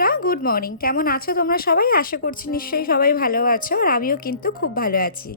বন্ধুরা, good morning. কেমন আছো তোমরা সবাই? আশা করছি নিশ্চয়ই সবাই ভালো আছো, আর আমিও কিন্তু খুব ভালো আছি।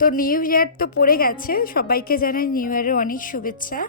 তো নিউ ইয়ার তো পড়ে গেছে, সবাইকে জানাই নিউ ইয়ারের অনেক শুভেচ্ছা।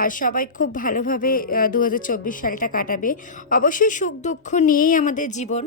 আর সবাই খুব ভালোভাবে 2024 সালটা কাটাবে। অবশ্যই সুখ দুঃখ নিয়েই আমাদের জীবন,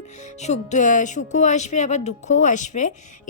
সুখও আসবে আবার দুঃখও আসবে,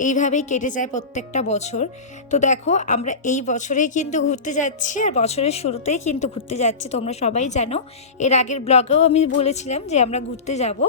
এইভাবেই কেটে যায় প্রত্যেকটা বছর। তো দেখো, আমরা এই বছরেই কিন্তু ঘুরতে যাচ্ছি, আর বছরের শুরুতেই কিন্তু ঘুরতে যাচ্ছি, তোমরা সবাই জানো। এর আগের ব্লগেও আমি বলেছিলাম যে আমরা ঘুরতে যাব।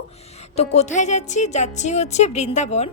তো কোথায় যাচ্ছি? যাচ্ছি হচ্ছে বৃন্দাবন।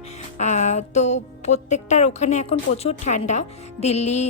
তো প্রত্যেকটার ওখানে এখন প্রচুর ঠান্ডা। দিল্লি,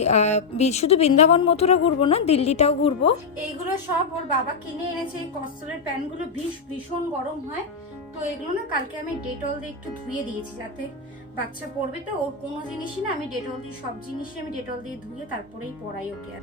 শুধু বৃন্দাবন মথুরা ঘুরবো না, দিল্লিটাও ঘুরবো। এইগুলো সব ওর বাবা কিনে এনেছে। এই কস্তরের প্যান্টগুলো ভীষণ গরম হয়। তো এগুলো না কালকে আমি ডেটল দিয়ে একটু ধুয়ে দিয়েছি, যাতে বাচ্চা পড়বে তো ওর কোনো জিনিসই না, আমি ডেটল দিয়ে সব জিনিসই আমি ডেটল দিয়ে ধুয়ে তারপরেই পরাই ওকে।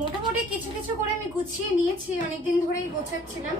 মোটামুটি কিছু কিছু করে আমি গুছিয়ে নিয়েছি, অনেকদিন ধরেই গোছাচ্ছিলাম।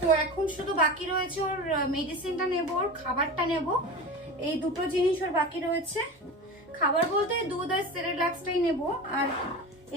তো এখন শুধু বাকি রয়েছে ওর মেডিসিনটা নেব, ওর খাবারটা নেব। এই দুটো জিনিস ওর বাকি রয়েছে। খাবার বলতে দুধ আর সেরেলাক্সটাই নেব, আর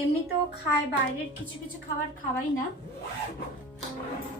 এমনি তো খায়, বাইরের কিছু কিছু খাবার খাওয়াই না।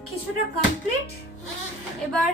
কিছুটা কমপ্লিট। এবার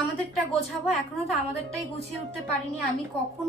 আমাদেরটা গোছাবো। এখনো তো আমাদেরটাই গুছিয়ে উঠতে পারিনি। আমি কখন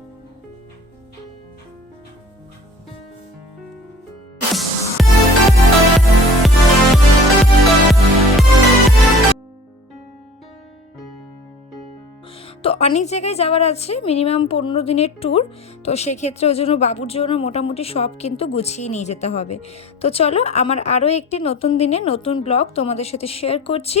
তো অনেক জায়গায় যাওয়ার আছে, মিনিমাম 15 দিনের ট্যুর। তো সেক্ষেত্রে ওই জন্য বাবুর জন্য মোটামুটি সব কিন্তু গুছিয়ে নিয়ে যেতে হবে। তো চলো, আমার আরও একটি নতুন দিনে নতুন ব্লগ তোমাদের সাথে শেয়ার করছি।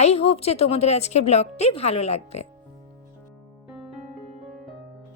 আই হোপ যে তোমাদের আজকে ব্লগটি ভালো লাগবে।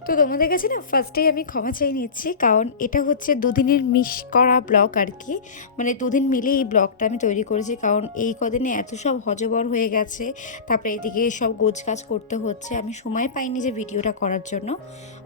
তো তোমাদের কাছে না ফার্স্টেই আমি ক্ষমা চাই নিচ্ছি, কারণ এটা হচ্ছে দুদিনের মিস করা ব্লগ আর কি। মানে দুদিন মিলে এই ব্লগটা আমি তৈরি করেছি, কারণ এই কদিনে এত সব হজবর হয়ে গেছে। তারপরে এইদিকে সব গোছগাছ করতে হচ্ছে, আমি সময় পাইনি যে ভিডিওটা করার জন্য,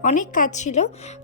অনেক কাজ ছিল।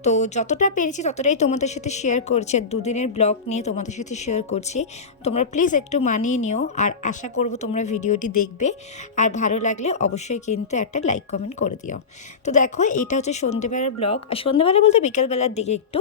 তো যতটা পেরেছি ততটাই তোমাদের সাথে শেয়ার করছি, দুদিনের ব্লগ নিয়ে তোমাদের সাথে শেয়ার করছি। তোমরা প্লিজ একটু মানিয়ে নিও, আর আশা করব তোমরা ভিডিওটি দেখবে, আর ভালো লাগলে অবশ্যই কিন্তু একটা লাইক কমেন্ট করে দিও। তো দেখো, এটা হচ্ছে সন্ধ্যেবেলার ব্লগ। আর সন্ধ্যেবেলা বলতে বিকেলবেলার দিকে একটু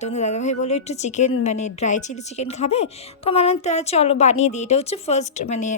তোমাদের দাদাভাই বলে একটু চিকেন, মানে ড্রাই চিলি চিকেন খাবে। তো আমার তারা চলো বানিয়ে দিই। এটা হচ্ছে ফার্স্ট, মানে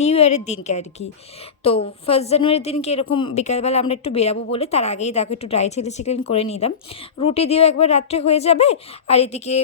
নিউ ইয়ারের দিনকে আর কি। তো 1 জানুয়ারির দিনকে এরকম বিকালবেলা আমরা একটু বেরাবো বলে তার আগেই দেখো একটু ড্রাই চিলি চিকেন করে নিলাম। রুটি দিয়েও একবার রাত্রে হয়ে যাবে, আর এদিকে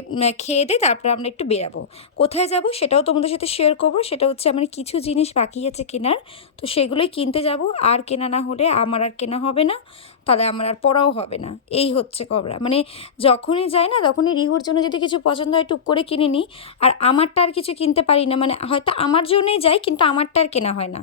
খেয়ে দিয়ে তারপর আমরা একটু বেরাবো। কোথায় যাব সেটাও তোমাদের সাথে শেয়ার করবো। সেটা হচ্ছে আমার কিছু জিনিস বাকি আছে কেনার, তো সেগুলোই কিনতে যাব। আর কেনা না হলে আমার আর কেনা হবে না, তাহলে আমার আর পড়াও হবে না। এই হচ্ছে কবরা, মানে যখনই যাই না তখনই রিহুর জন্য যদি কিছু পছন্দ হয় টুক করে কিনে নিই, আর আমারটা আর কিছু কিনতে পারি না। মানে হয়তো আমার জন্যই যাই, কিন্তু আমারটা আর কেনা হয় না,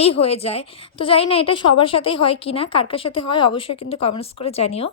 এই হয়ে যায়। তো জানি না এটা সবার সাথেই হয় কি না, কার কার সাথে হয় অবশ্যই কিন্তু কমেন্টস করে জানিও।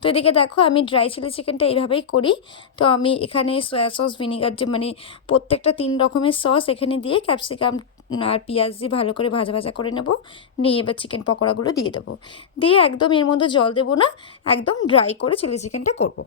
তো এদিকে দেখো, আমি ড্রাই চিলি চিকেনটা এইভাবেই করি। তো আমি এখানে সয়া সস, ভিনিগার, যে মানে প্রত্যেকটা 3 রকমের সস এখানে দিয়ে ক্যাপসিকাম আর পেঁয়াজ দিয়ে ভালো করে ভাজা ভাজা করে নেব। নিয়ে এবার চিকেন পকোড়াগুলো দিয়ে দেবো। দিয়ে একদম এর মধ্যে জল দেবো না, একদম ড্রাই করে চিলি চিকেনটা করবো।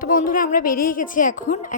তো বন্ধুরা, আমরা বেরিয়ে গেছি।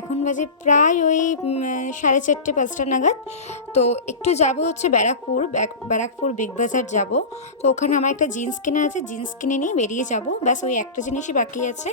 এখন বাজে প্রায় ওই 4:30-5টা নাগাদ। তো একটু যাব হচ্ছে ব্যারাকপুর, ব্যারাকপুর বিগ বাজার যাব। তো ওখানে আমার একটা জিন্স কেনা আছে, জিন্স কিনে নিয়ে বেরিয়ে যাব। ব্যাস ওই একটা জিনিসই বাকি আছে।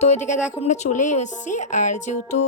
তো এদিকে দেখো আমরা চলেই এসেছি। আর যেহেতু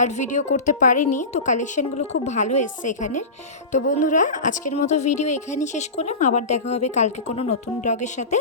আর ভিডিও করতে পারিনি, তো কালেকশানগুলো খুব ভালো এসছে এখানের। তো বন্ধুরা, আজকের মতো ভিডিও এখানেই শেষ করলাম। আবার দেখা হবে কালকে কোনো নতুন ব্লগের সাথে।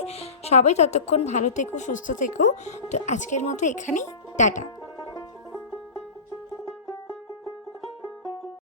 সবাই ততক্ষণ ভালো থেকো, সুস্থ থেকো। তো আজকের মতো এখানেই টাটা।